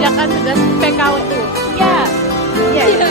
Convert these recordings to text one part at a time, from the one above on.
mengerjakan tugas PKWU. Ya. Ya. Ya.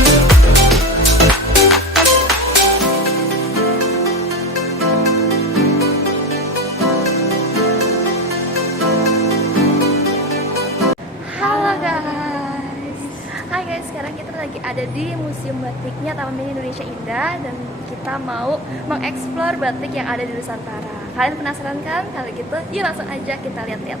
Halo guys, hai guys, sekarang kita lagi ada di Museum Batiknya Taman Mini Indonesia Indah dan kita mau mengeksplor batik yang ada di Nusantara. Kalian penasaran kan? Kalau gitu, yuk langsung aja kita lihat-lihat.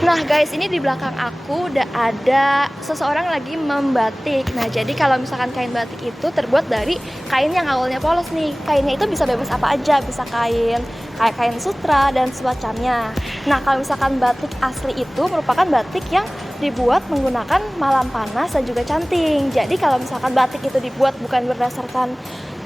Nah guys, ini di belakang aku udah ada seseorang lagi membatik. Nah jadi kalau misalkan kain batik itu terbuat dari kain yang awalnya polos nih. Kainnya itu bisa bebas apa aja, bisa kain kayak kain sutra dan semacamnya. Nah kalau misalkan batik asli itu merupakan batik yang dibuat menggunakan malam panas dan juga canting. Jadi kalau misalkan batik itu dibuat bukan berdasarkan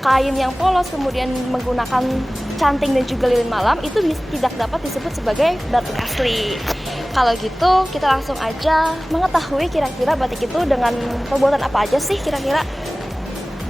kain yang polos kemudian menggunakan canting dan juga lilin malam, itu tidak dapat disebut sebagai batik asli. Kalau gitu kita langsung aja mengetahui kira-kira batik itu dengan pembuatan apa aja sih kira-kira.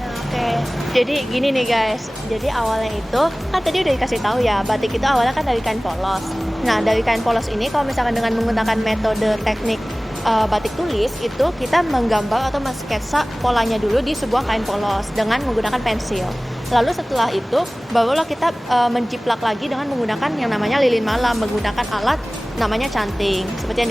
Nah, oke. Jadi gini nih guys. Jadi awalnya itu kan tadi udah dikasih tahu ya, batik itu awalnya kan dari kain polos. Nah, dari kain polos ini kalau misalkan dengan menggunakan metode teknik batik tulis itu kita menggambar atau mensketsa polanya dulu di sebuah kain polos dengan menggunakan pensil. Lalu setelah itu barulah kita menjiplak lagi dengan menggunakan yang namanya lilin malam, menggunakan alat namanya canting seperti yang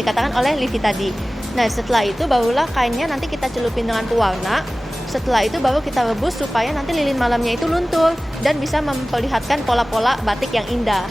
dikatakan oleh Livi tadi. Nah setelah itu barulah kainnya nanti kita celupin dengan pewarna. Setelah itu baru kita rebus supaya nanti lilin malamnya itu luntur dan bisa memperlihatkan pola-pola batik yang indah.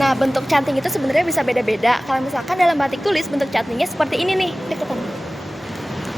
Nah bentuk canting itu sebenarnya bisa beda-beda. Kalau misalkan dalam batik tulis bentuk cantingnya seperti ini nih, deketan.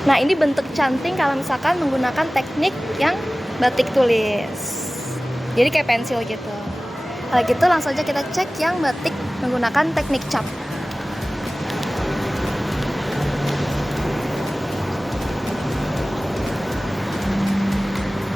Nah ini bentuk canting kalau misalkan menggunakan teknik yang batik tulis. Jadi kayak pensil gitu. Kalau gitu langsung aja kita cek yang batik menggunakan teknik cap.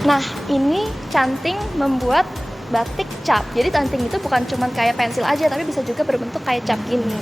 Nah ini canting membuat batik cap. Jadi canting itu bukan cuma kayak pensil aja, tapi bisa juga berbentuk kayak cap gini.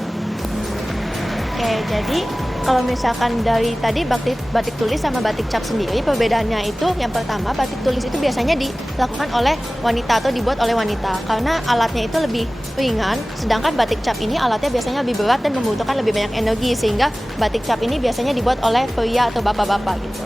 Oke, jadi kalau misalkan dari tadi batik tulis sama batik cap sendiri, perbedaannya itu yang pertama, batik tulis itu biasanya dilakukan oleh wanita atau dibuat oleh wanita karena alatnya itu lebih ringan, sedangkan batik cap ini alatnya biasanya lebih berat dan membutuhkan lebih banyak energi, sehingga batik cap ini biasanya dibuat oleh pria atau bapak-bapak gitu.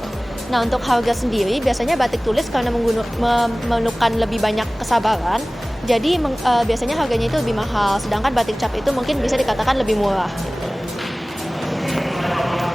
Nah untuk harga sendiri biasanya batik tulis karena memerlukan lebih banyak kesabaran, jadi biasanya harganya itu lebih mahal, sedangkan batik cap itu mungkin bisa dikatakan lebih murah gitu.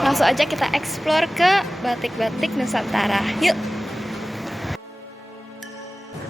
Langsung aja kita explore ke batik-batik Nusantara. Yuk.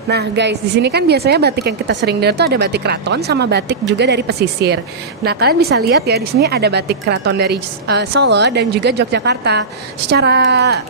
Nah guys, di sini kan biasanya batik yang kita sering dengar tuh ada batik keraton sama batik juga dari pesisir. Nah kalian bisa lihat ya di sini ada batik keraton dari Solo dan juga Yogyakarta. Secara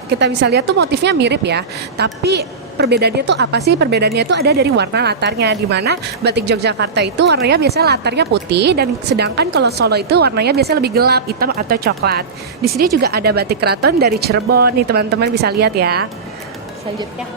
kita bisa lihat tuh motifnya mirip ya, tapi perbedaannya tuh apa sih? Perbedaannya itu ada dari warna latarnya, di mana batik Yogyakarta itu warnanya biasanya latarnya putih, dan sedangkan kalau Solo itu warnanya biasanya lebih gelap, hitam atau coklat. Di sini juga ada batik keraton dari Cirebon nih, teman-teman bisa lihat ya. Selanjutnya.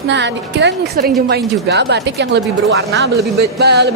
Nah, kita sering jumpain juga batik yang lebih berwarna, lebih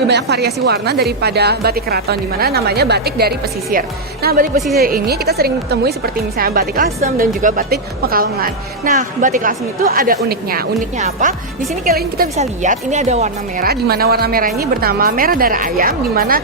banyak variasi warna daripada batik keraton, di mana namanya batik dari pesisir. Nah, batik pesisir ini kita sering temui seperti misalnya batik lasem dan juga batik Pekalongan. Nah, batik lasem itu ada uniknya. Uniknya apa? Di sini kalian kita bisa lihat ini ada warna merah, di mana warna merah ini bernama merah darah ayam, di mana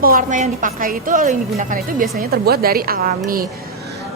pewarna yang dipakai itu yang digunakan itu biasanya terbuat dari alami.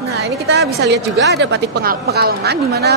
Nah, ini kita bisa lihat juga ada batik Pekalongan, di mana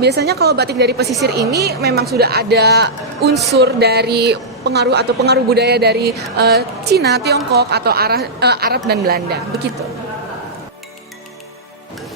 biasanya kalau batik dari pesisir ini memang sudah ada unsur dari pengaruh budaya dari Cina, Tiongkok atau Arab dan Belanda, begitu.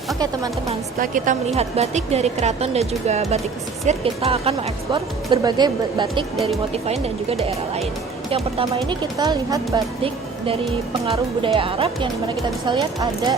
Oke teman-teman, setelah kita melihat batik dari keraton dan juga batik pesisir, kita akan mengeksplor berbagai batik dari motif lain dan juga daerah lain. Yang pertama ini kita lihat batik dari pengaruh budaya Arab, yang dimana kita bisa lihat ada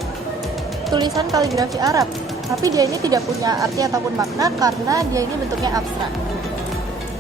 tulisan kaligrafi Arab, tapi dia ini tidak punya arti ataupun makna karena dia ini bentuknya abstrak.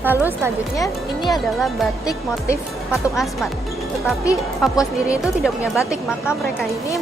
Lalu selanjutnya ini adalah batik motif patung Asmat. Tetapi Papua sendiri itu tidak punya batik, maka mereka ini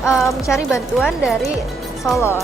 mencari bantuan dari Solo.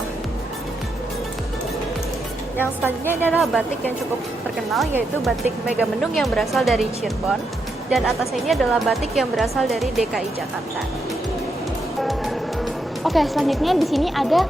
Yang selanjutnya ini adalah batik yang cukup terkenal, yaitu batik Megamendung yang berasal dari Cirebon. Dan atasnya ini adalah batik yang berasal dari DKI Jakarta. Oke, selanjutnya di sini ada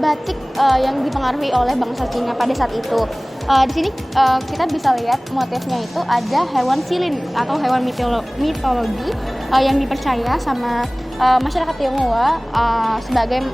batik yang dipengaruhi oleh bangsa Cina pada saat itu. Di sini kita bisa lihat motifnya itu ada hewan silin atau hewan mitologi yang dipercaya sama masyarakat Tionghoa sebagai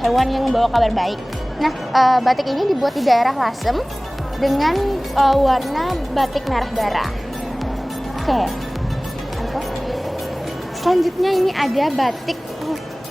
hewan yang membawa kabar baik. Nah, batik ini dibuat di daerah Lasem dengan warna batik merah darah. Oke. Selanjutnya ini ada batik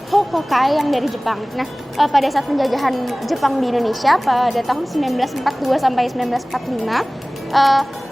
Hokokai yang dari Jepang. Nah, pada saat penjajahan Jepang di Indonesia pada tahun 1942 sampai 1945,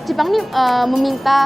Jepang ini meminta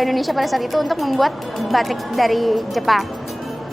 Indonesia pada saat itu untuk membuat batik dari Jepang.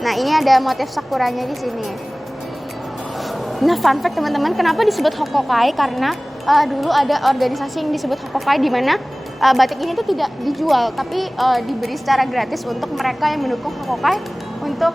Nah, ini ada motif sakuranya di sini. Nah, fun fact teman-teman, kenapa disebut Hokokai? Karena dulu ada organisasi yang disebut Hokokai di mana batik ini tuh tidak dijual, tapi diberi secara gratis untuk mereka yang mendukung Hokokai untuk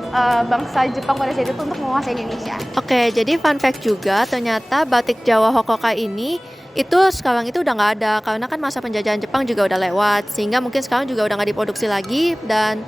bangsa Jepang pada saat itu untuk menguasai Indonesia. Oke, jadi fun fact juga, ternyata batik Jawa Hokokai ini itu sekarang itu udah nggak ada karena kan masa penjajahan Jepang juga udah lewat, sehingga mungkin sekarang juga udah nggak diproduksi lagi. Dan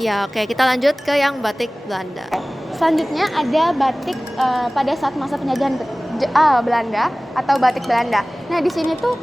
ya, oke, kita lanjut ke yang batik Belanda. Selanjutnya ada batik pada saat masa penjajahan Belanda atau batik Belanda. Nah, di sini tuh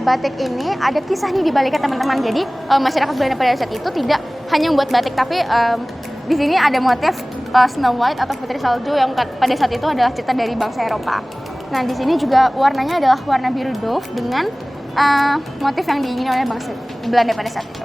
batik ini ada kisah nih di baliknya teman-teman. Jadi masyarakat Belanda pada saat itu tidak hanya membuat batik, tapi di sini ada motif Snow White atau Putri Salju yang pada saat itu adalah cita dari bangsa Eropa. Nah, di sini juga warnanya adalah warna biru dove dengan motif yang diingini oleh bangsa Belanda pada saat itu.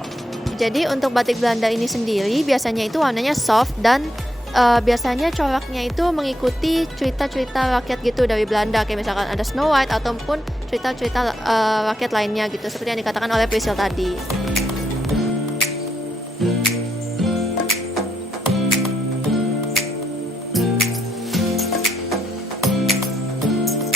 Jadi untuk batik Belanda ini sendiri biasanya itu warnanya soft dan biasanya coraknya itu mengikuti cerita-cerita rakyat gitu dari Belanda, kayak misalkan ada Snow White ataupun cerita-cerita rakyat lainnya gitu, seperti yang dikatakan oleh Priscil tadi.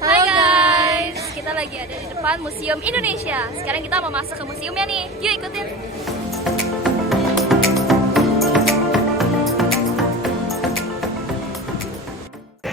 Hai guys, kita lagi ada di depan Museum Indonesia. Sekarang kita mau masuk ke museumnya nih. Yuk ikutin.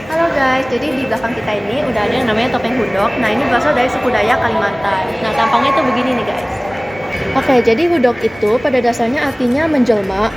Halo guys, jadi di belakang kita ini udah ada yang namanya topeng hudok. Nah, ini berasal dari suku Dayak Kalimantan. Nah, tampangnya tuh begini nih guys. Oke, jadi hudok itu pada dasarnya artinya menjelma.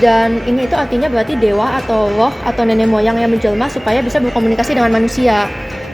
Dan ini itu artinya berarti dewa atau roh atau nenek moyang yang menjelma supaya bisa berkomunikasi dengan manusia.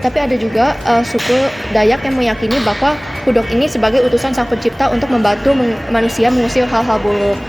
Tapi ada juga suku Dayak yang meyakini bahwa hudok ini sebagai utusan sang pencipta untuk membantu manusia mengusir hal-hal buruk.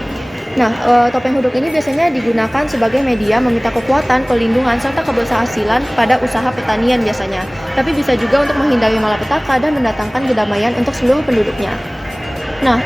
Nah, topeng hudok ini biasanya digunakan sebagai media meminta kekuatan, perlindungan, serta keberhasilan pada usaha pertanian biasanya. Tapi bisa juga untuk menghindari malapetaka dan mendatangkan kedamaian untuk seluruh penduduknya. Nah,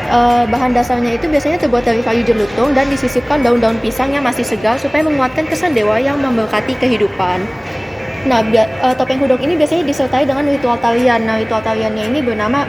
bahan dasarnya itu biasanya terbuat dari kayu jelutung dan disisipkan daun-daun pisang yang masih segar supaya menguatkan kesan dewa yang memberkati kehidupan. Nah, topeng hudok ini biasanya disertai dengan ritual tarian. Nah, ritual tariannya ini bernama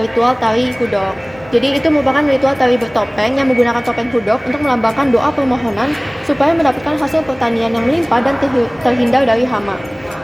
ritual tari hudok. Jadi itu merupakan ritual tari bertopeng yang menggunakan topeng hudok untuk melambangkan doa permohonan supaya mendapatkan hasil pertanian yang melimpah dan terhindar dari hama.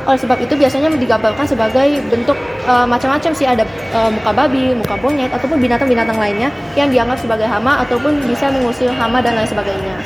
Oleh sebab itu biasanya digambarkan sebagai bentuk macam-macam sih, ada muka babi, muka monyet, ataupun binatang-binatang lainnya yang dianggap sebagai hama ataupun bisa mengusir hama dan lain sebagainya.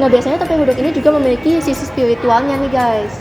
Nah, biasanya topeng hudok ini juga memiliki sisi spiritualnya nih guys.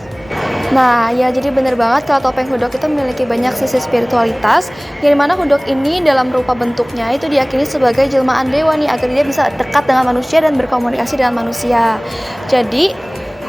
Nah, ya jadi bener banget kalau topeng hudok itu memiliki banyak sisi spiritualitas, yang dimana hudok ini dalam rupa bentuknya itu diyakini sebagai jelmaan dewa nih, agar dia bisa dekat dengan manusia dan berkomunikasi dengan manusia. Jadi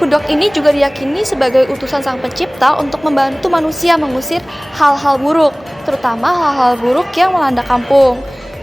hudok ini juga diyakini sebagai utusan sang pencipta untuk membantu manusia mengusir hal-hal buruk, terutama hal-hal buruk yang melanda kampung.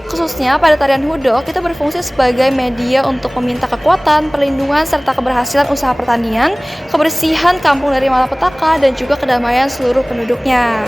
Khususnya pada tarian hudok, itu berfungsi sebagai media untuk meminta kekuatan, perlindungan, serta keberhasilan usaha pertanian, kebersihan kampung dari malapetaka, dan juga kedamaian seluruh penduduknya.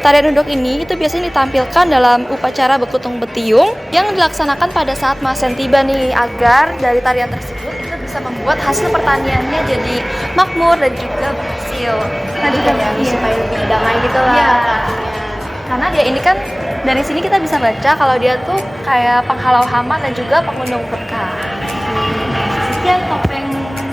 Tarian hudok ini itu biasanya ditampilkan dalam upacara bekutung betiung yang dilaksanakan pada saat Masen tiba nih, agar dari tarian tersebut itu bisa membuat hasil pertaniannya jadi makmur dan juga berhasil. Nah, supaya lebih damai gitu lah. Ya, karena dia ini kan dari sini kita bisa baca kalau dia tuh kayak penghalau hama dan juga pengundang berkah. Sekian topeng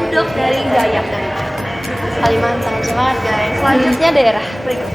hudok dari Dayak Kalimantan, semangat guys. Selanjutnya daerah berikut.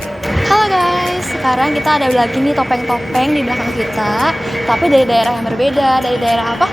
Halo guys, sekarang kita ada lagi nih topeng-topeng di belakang kita, tapi dari daerah yang berbeda. Dari daerah apa?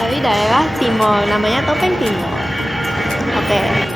dari daerah timur, namanya topeng timur.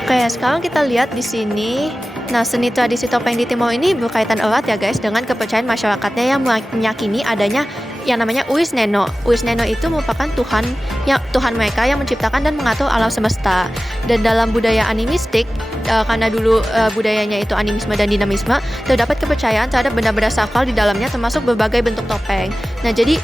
Oke, sekarang kita lihat di sini. Nah, seni tradisi topeng di Timur ini berkaitan erat ya guys dengan kepercayaan masyarakatnya yang meyakini adanya yang namanya Uis Neno. Uis Neno itu merupakan Tuhan mereka yang menciptakan dan mengatur alam semesta. Dan dalam budaya animistik, karena dulu budayanya itu animisme dan dinamisme, terdapat kepercayaan terhadap benda-benda sakral di dalamnya termasuk berbagai bentuk topeng. Nah, jadi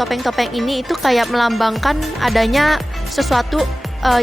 topeng-topeng ini itu kayak melambangkan adanya sesuatu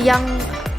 yang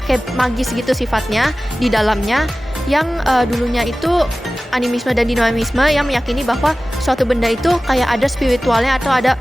kayak magis gitu sifatnya di dalamnya, yang dulunya itu animisme dan dinamisme yang meyakini bahwa suatu benda itu kayak ada spiritualnya atau ada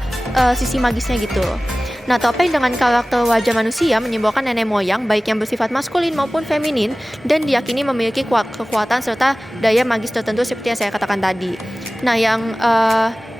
sisi magisnya gitu. Nah, topeng dengan karakter wajah manusia menyimbolkan nenek moyang baik yang bersifat maskulin maupun feminin dan diyakini memiliki kekuatan serta daya magis tertentu seperti yang saya katakan tadi. Nah, yang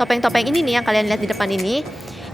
topeng-topeng ini nih yang kalian lihat di depan ini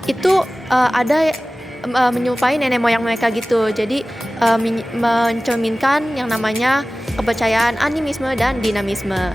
itu ada menyerupai nenek moyang mereka gitu. Jadi mencerminkan yang namanya kepercayaan animisme dan dinamisme.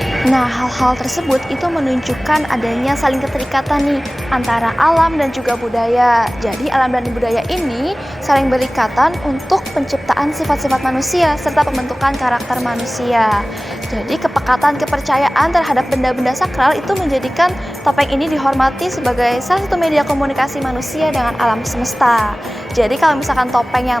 Nah, hal-hal tersebut itu menunjukkan adanya saling keterikatan nih antara alam dan juga budaya. Jadi alam dan budaya ini saling berikatan untuk penciptaan sifat-sifat manusia serta pembentukan karakter manusia. Jadi kepekatan kepercayaan terhadap benda-benda sakral itu menjadikan topeng ini dihormati sebagai salah satu media komunikasi manusia dengan alam semesta. Jadi kalau misalkan topeng yang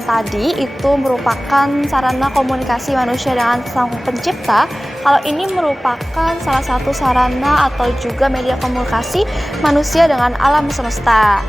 tadi itu merupakan sarana komunikasi manusia dengan sang pencipta, kalau ini merupakan salah satu sarana atau juga media komunikasi manusia dengan alam semesta.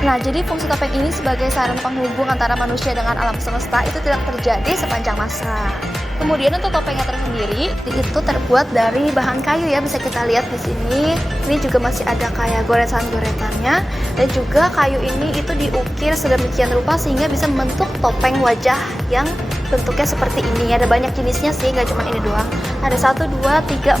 Nah, jadi fungsi topeng ini sebagai sarana penghubung antara manusia dengan alam semesta itu tidak terjadi sepanjang masa. Kemudian untuk topengnya tersendiri itu terbuat dari bahan kayu ya, bisa kita lihat di sini. Ini juga masih ada kayak goresan-goresannya, dan juga kayu ini itu diukir sedemikian rupa sehingga bisa membentuk topeng wajah yang bentuknya seperti ini. Ada banyak jenisnya sih, nggak cuma ini doang. Ada 1, 2, 3,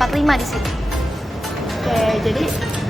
4, 5 di sini. Oke, jadi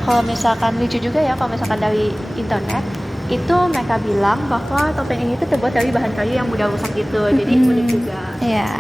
kalau misalkan lucu juga ya, kalau misalkan dari internet itu mereka bilang bahwa topeng ini tuh terbuat dari bahan kayu yang mudah rusak gitu. Jadi unik juga. Iya.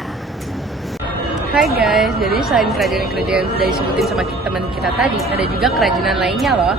Hai guys, jadi selain kerajinan-kerajinan sudah disebutin sama teman kita tadi, ada juga kerajinan lainnya loh.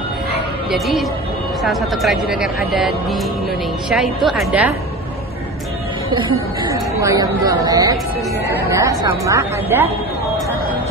Jadi salah satu kerajinan yang ada di Indonesia itu ada wayang golek, ada sama ada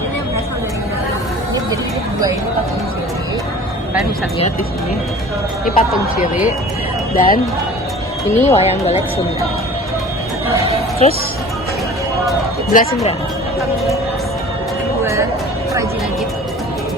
ini yang berasal dari negara. Jadi dua ini patung cili, kalian bisa lihat di sini. Ini patung cili dan ini wayang golek Sunda. Terus jelasin berapa? Kerajinan gitu.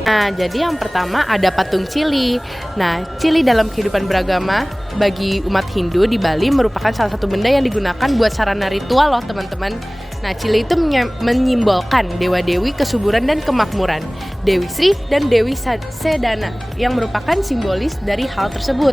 Nah, jadi yang pertama ada patung cili. Nah, cili dalam kehidupan beragama bagi umat Hindu di Bali merupakan salah satu benda yang digunakan buat sarana ritual loh teman-teman. Nah, cili itu menyimbolkan dewa-dewi kesuburan dan kemakmuran, Dewi Sri dan Dewi Sedana yang merupakan simbolis dari hal tersebut.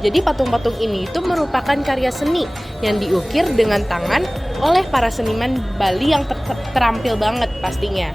Jadi patung-patung ini itu merupakan karya seni yang diukir dengan tangan oleh para seniman Bali yang terampil banget pastinya.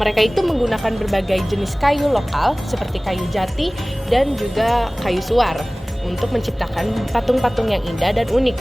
Mereka itu menggunakan berbagai jenis kayu lokal seperti kayu jati dan juga kayu suar untuk menciptakan patung-patung yang indah dan unik.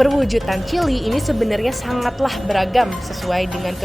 Perwujudan cili ini sebenarnya sangatlah beragam sesuai dengan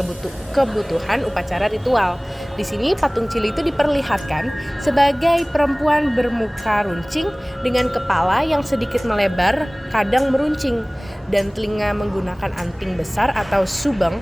kebutuhan upacara ritual. Di sini patung cili itu diperlihatkan sebagai perempuan bermuka runcing dengan kepala yang sedikit melebar, kadang meruncing, dan telinga menggunakan anting besar atau subeng,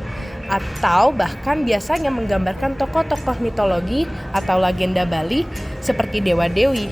atau bahkan biasanya menggambarkan tokoh-tokoh mitologi atau legenda Bali seperti dewa-dewi.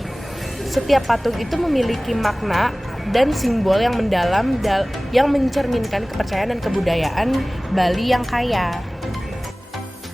Setiap patung itu memiliki makna dan simbol yang mendalam yang mencerminkan kepercayaan dan kebudayaan Bali yang kaya.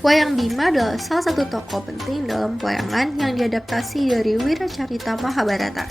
Wayang Bima adalah salah satu tokoh penting dalam wayangan yang diadaptasi dari Wiracarita Mahabharata.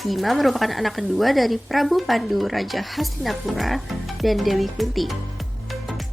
Bima merupakan anak kedua dari Prabu Pandu, Raja Hastinapura, dan Dewi Kunti.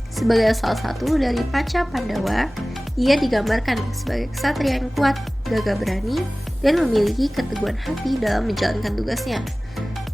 Sebagai salah satu dari Panca Pandawa, ia digambarkan sebagai ksatria yang kuat, gagah berani, dan memiliki keteguhan hati dalam menjalankan tugasnya.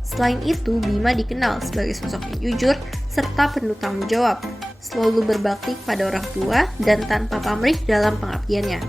Selain itu, Bima dikenal sebagai sosok yang jujur serta penuh tanggung jawab, selalu berbakti kepada orang tua dan tanpa pamrih dalam pengabdiannya.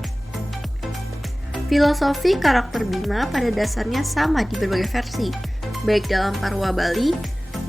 Filosofi karakter Bima pada dasarnya sama di berbagai versi, baik dalam Parwa Bali,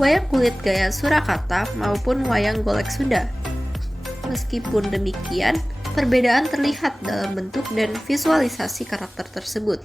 wayang kulit gaya Surakarta maupun wayang golek Sunda. Meskipun demikian, perbedaan terlihat dalam bentuk dan visualisasi karakter tersebut.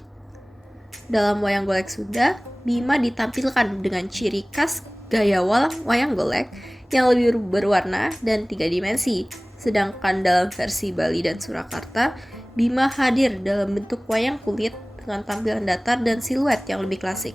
Dalam wayang golek Sunda, Bima ditampilkan dengan ciri khas gaya wayang golek yang lebih berwarna dan 3 dimensi. Sedangkan dalam versi Bali dan Surakarta, Bima hadir dalam bentuk wayang kulit dengan tampilan datar dan siluet yang lebih klasik.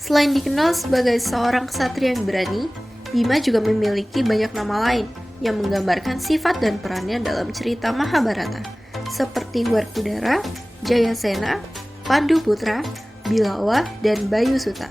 Selain dikenal sebagai seorang ksatria yang berani, Bima juga memiliki banyak nama lain yang menggambarkan sifat dan perannya dalam cerita Mahabharata, seperti Werkudara, Jayasena, Panduputra, Bilawa, dan Bayusuta.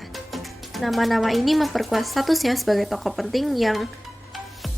Nama-nama ini memperkuat statusnya sebagai tokoh penting yang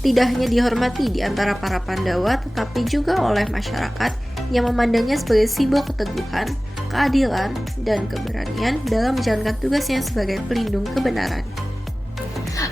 tidak hanya dihormati di antara para Pandawa, tetapi juga oleh masyarakat yang memandangnya sebagai simbol keteguhan, keadilan, dan keberanian dalam menjalankan tugasnya sebagai pelindung kebenaran.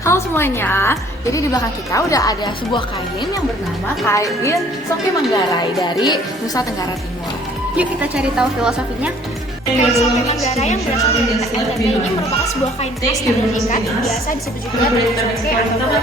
Halo semuanya, jadi di belakang kita udah ada sebuah kain yang bernama kain Songke Manggarai dari Nusa Tenggara Timur. Yuk kita cari tahu filosofinya. Kain Songke Manggarai yang berasal dari Indonesia ini merupakan sebuah kain khas tenun ikat, biasa disebut juga dengan songke atau bola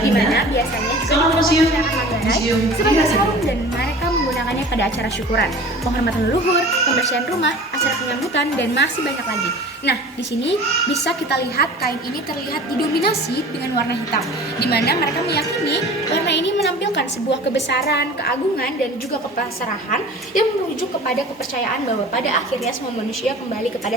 di mana biasanya disebut menggunakan Manggarai sebagai sarung dan mereka menggunakannya pada acara syukuran, penghormatan leluhur, pembersihan rumah, acara penyambutan, dan masih banyak lagi. Nah, di sini bisa kita lihat kain ini terlihat didominasi dengan warna hitam, di mana mereka meyakini warna ini menampilkan sebuah kebesaran, keagungan, dan juga kepasrahan yang merujuk kepada kepercayaan bahwa pada akhirnya semua manusia kembali kepada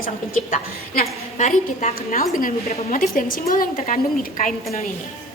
Sang Pencipta. Nah, mari kita kenal dengan beberapa motif dan simbol yang terkandung di kain tenun ini.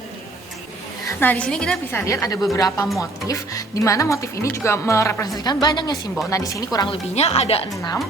Nah, di sini kita bisa lihat ada beberapa motif, di mana motif ini juga merepresentasikan banyaknya simbol. Nah, di sini kurang lebihnya ada 6.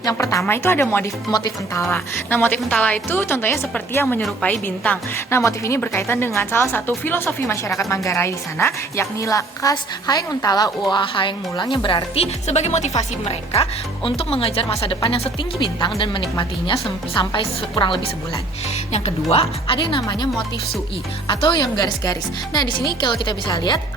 Yang pertama itu ada motif entala. Nah, motif entala itu contohnya seperti yang menyerupai bintang. Nah, motif ini berkaitan dengan salah satu filosofi masyarakat Manggarai di sana, yakni lakas hayang entala wa hayang mulang, yang berarti sebagai motivasi mereka untuk mengejar masa depan yang setinggi bintang dan menikmatinya sampai kurang lebih sebulan. Yang kedua, ada yang namanya motif sui atau yang garis-garis. Nah, di sini kalau kita bisa lihat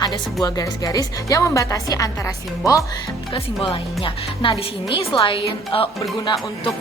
ada sebuah garis-garis yang membatasi antara simbol ke simbol lainnya. Nah, di sini selain berguna untuk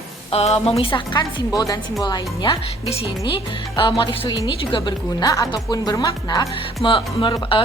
memisahkan simbol dan simbol lainnya, di sini motif sui ini juga berguna ataupun bermakna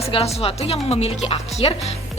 segala sesuatu yang memiliki akhir,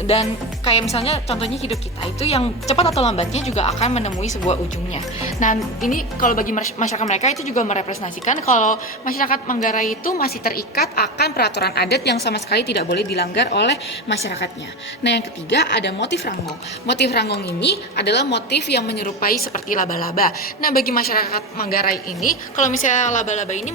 dan kayak misalnya contohnya hidup kita itu yang cepat atau lambatnya juga akan menemui sebuah ujungnya. Nah, ini kalau bagi masyarakat mereka itu juga merepresentasikan kalau masyarakat Manggarai itu masih terikat akan peraturan adat yang sama sekali tidak boleh dilanggar oleh masyarakatnya. Nah, yang ketiga ada motif ranggong. Motif ranggong ini adalah motif yang menyerupai seperti laba-laba. Nah, bagi masyarakat Manggarai ini, kalau misalnya laba-laba ini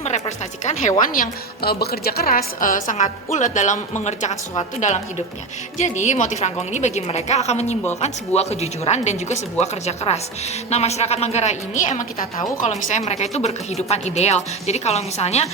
merepresentasikan hewan yang bekerja keras, sangat ulet dalam mengerjakan sesuatu dalam hidupnya. Jadi, motif ranggong ini bagi mereka akan menyimbolkan sebuah kejujuran dan juga sebuah kerja keras. Nah, masyarakat Manggarai ini emang kita tahu kalau misalnya mereka itu berkehidupan ideal. Jadi, kalau misalnya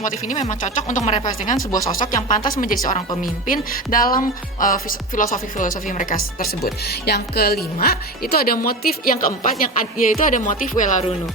motif ini memang cocok untuk merepresentasikan sebuah sosok yang pantas menjadi seorang pemimpin dalam filosofi-filosofi mereka tersebut. Yang kelima, itu ada motif yang keempat yaitu ada motif welarunu.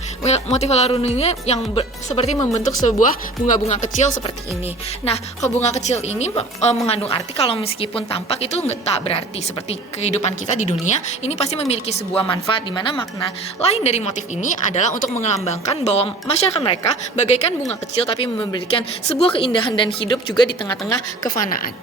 Motif welarunu ini yang seperti membentuk sebuah bunga-bunga kecil seperti ini. Nah, bunga kecil ini mengandung arti kalau meskipun tampak itu tak berarti. Seperti kehidupan kita di dunia, ini pasti memiliki sebuah manfaat, di mana makna lain dari motif ini adalah untuk mengelambangkan bahwa masyarakat mereka bagaikan bunga kecil tapi memberikan sebuah keindahan dan hidup juga di tengah-tengah kefanaan.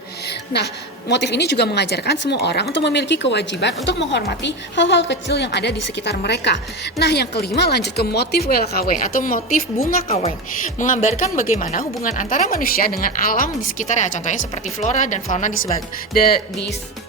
Nah, motif ini juga mengajarkan semua orang untuk memiliki kewajiban untuk menghormati hal-hal kecil yang ada di sekitar mereka. Nah, yang kelima lanjut ke motif wela kaweng atau motif bunga kaweng, menggambarkan bagaimana hubungan antara manusia dengan alam di sekitarnya, contohnya seperti flora dan fauna di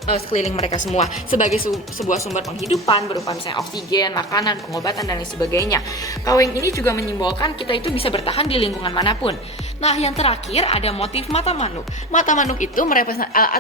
sekeliling mereka semua sebagai sebuah sumber penghidupan berupa misalnya oksigen, makanan, pengobatan, dan lain sebagainya. Kaweng ini juga menyimbolkan kita itu bisa bertahan di lingkungan manapun. Nah, yang terakhir ada motif mata manuk. Mata manuk itu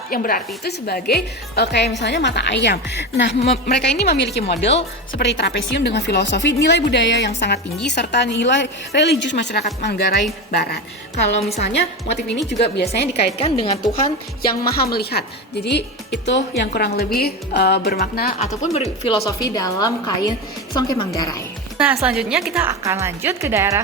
yang berarti itu sebagai kayak misalnya mata ayam. Nah, mereka ini memiliki model seperti trapesium dengan filosofi nilai budaya yang sangat tinggi serta nilai religius masyarakat Manggarai Barat. Kalau misalnya motif ini juga biasanya dikaitkan dengan Tuhan yang Maha Melihat. Jadi itu yang kurang lebih bermakna ataupun berfilosofi dalam kain Songke Manggarai. Nah, selanjutnya kita akan lanjut ke daerah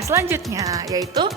selanjutnya, yaitu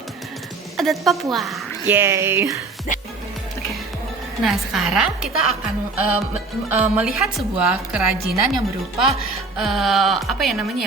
Adat Papua. Yeay. Nah, sekarang kita akan melihat sebuah kerajinan yang berupa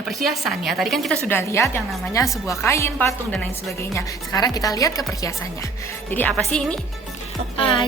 perhiasan ya. Tadi kan kita sudah lihat yang namanya sebuah kain, patung, dan lain sebagainya. Sekarang kita lihat ke perhiasannya. Jadi apa sih ini?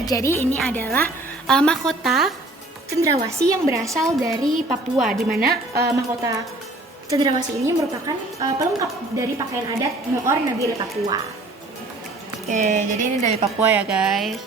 Jadi ini adalah mahkota cendrawasih yang berasal dari Papua, di mana mahkota cendrawasih ini merupakan pelengkap dari pakaian adat Moor Nabire Papua. Oke, jadi ini dari Papua ya guys.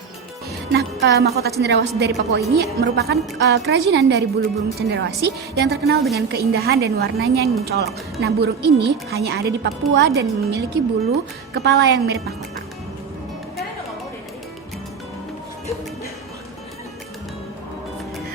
Nah, mahkota cendrawasih dari Papua ini merupakan kerajinan dari bulu burung cendrawasih yang terkenal dengan keindahan dan warnanya yang mencolok. Nah, burung ini hanya ada di Papua dan memiliki bulu kepala yang mirip mahkota.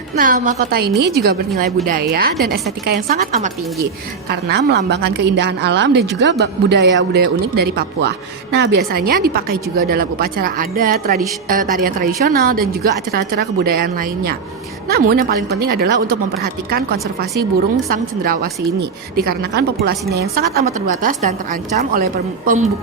Nah, mahkota ini juga bernilai budaya dan estetika yang sangat amat tinggi karena melambangkan keindahan alam dan juga budaya-budaya unik dari Papua. Nah, biasanya dipakai juga dalam upacara adat, tarian tradisional, dan juga acara-acara kebudayaan lainnya. Namun, yang paling penting adalah untuk memperhatikan konservasi burung sang cendrawasih ini, dikarenakan populasinya yang sangat amat terbatas dan terancam oleh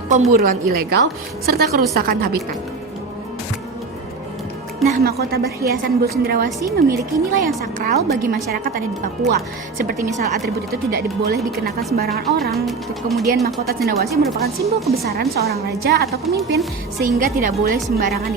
pemburuan ilegal serta kerusakan habitat. Nah, mahkota berhiasan bulu cendrawasih memiliki nilai yang sakral bagi masyarakat ada di Papua. Seperti misal atribut itu tidak boleh dikenakan sembarangan orang. Kemudian mahkota cendrawasih merupakan simbol kebesaran seorang raja atau pemimpin sehingga tidak boleh sembarangan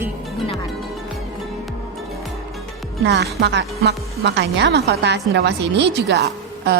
digunakan. Nah, makanya mahkota cendrawasih ini juga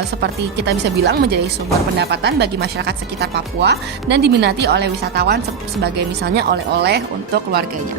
seperti kita bisa bilang menjadi sumber pendapatan bagi masyarakat sekitar Papua dan diminati oleh wisatawan sebagai misalnya oleh-oleh untuk keluarganya.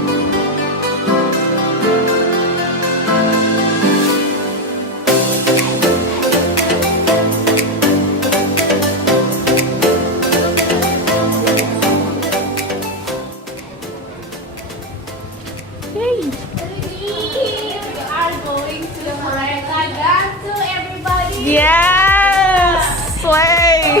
Yes, slay.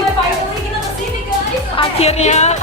Akhirnya.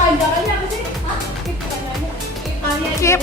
Keep.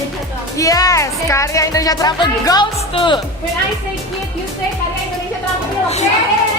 Yes, Karya Indonesia Travel goes to. When I say keep, you say Karya Indonesia Travel. Yes.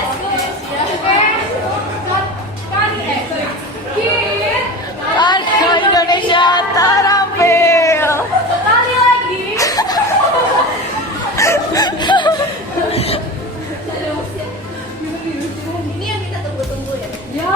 Karya Indonesia terampil. Sekali lagi.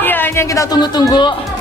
Iya, ini yang kita tunggu-tunggu.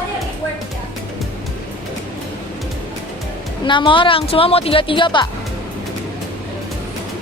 6 orang, cuma mau 3-3 Pak.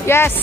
Yes.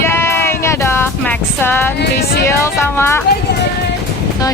Yeay, ini ada Maxon, Priscil sama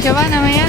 siapa namanya?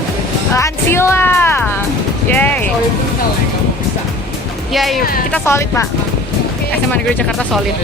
Ansila. Yeay. Yeay, kita solid Pak. SMA Negeri Jakarta solid.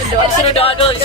Disuruh doa dulu.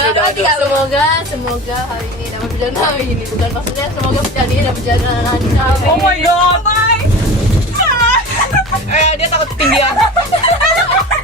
Semoga hari ini dapat berjalan hari ini, bukan maksudnya semoga berjalan ini dapat berjalan hari ini. Oh my god. Dia takut ketinggian.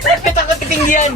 Dia takut ketinggian.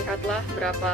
Lihatlah berapa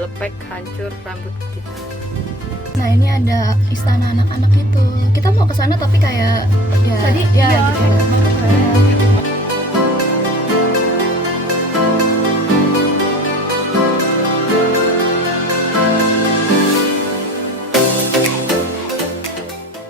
lepek hancur rambut kita. Nah, ini ada istana anak-anak itu. Kita mau ke sana tapi kayak tadi gitu.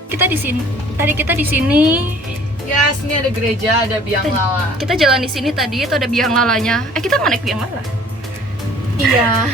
Kita di sini. Tadi kita di sini. Yes, ini ada gereja, ada biang lala. Kita jalan di sini tadi itu ada biang lalanya. Kita nggak naik biang lala. Iya.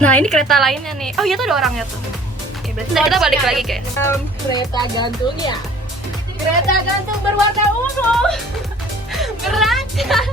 Nah, ini kereta lainnya nih. Oh iya tuh ada orangnya tuh. Oke, berarti kita balik lagi guys. Kereta gantungnya. Kereta gantung berwarna ungu. Beraca.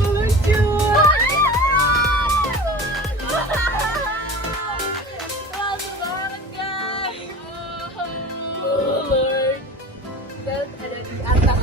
Lucu. Langsung banget guys. Kita ada di atas.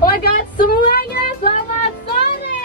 Oh my god, semuanya selamat sore.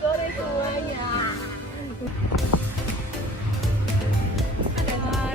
Sore semuanya.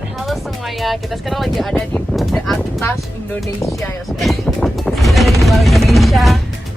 Halo semuanya, kita sekarang lagi ada di atas Indonesia ya semuanya. Kita ada di luar Indonesia,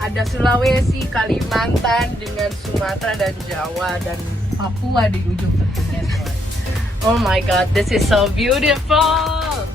ada Sulawesi, Kalimantan, dengan Sumatera dan Jawa dan Papua di ujung tentunya semuanya. Oh my god, this is so beautiful.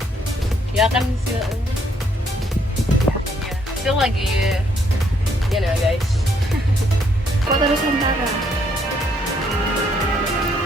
Ya kan still lagi guys. Kota Nusantara.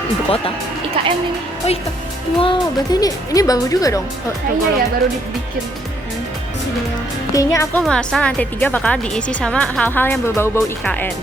Ibu kota. IKN ini. Oh iya. Wow, berarti ini baru juga dong. Kayaknya ya baru dibikin. Kayaknya aku merasa lantai 3 bakal diisi sama hal-hal yang berbau-bau IKN.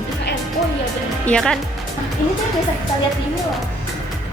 Oh iya benar. Iya kan? Ini tuh biasa kita lihat di ini loh.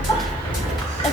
Apa?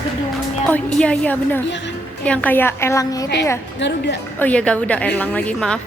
Gedung yang Oh iya benar. iya kan? Yang kayak elangnya itu ya? Garuda. Oh iya Garuda elang lagi, maaf.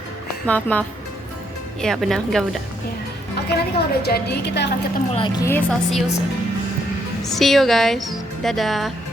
Iya benar Garuda. Ya. Oke, nanti kalau udah jadi kita akan ketemu lagi. So see you soon. See you guys. Dadah.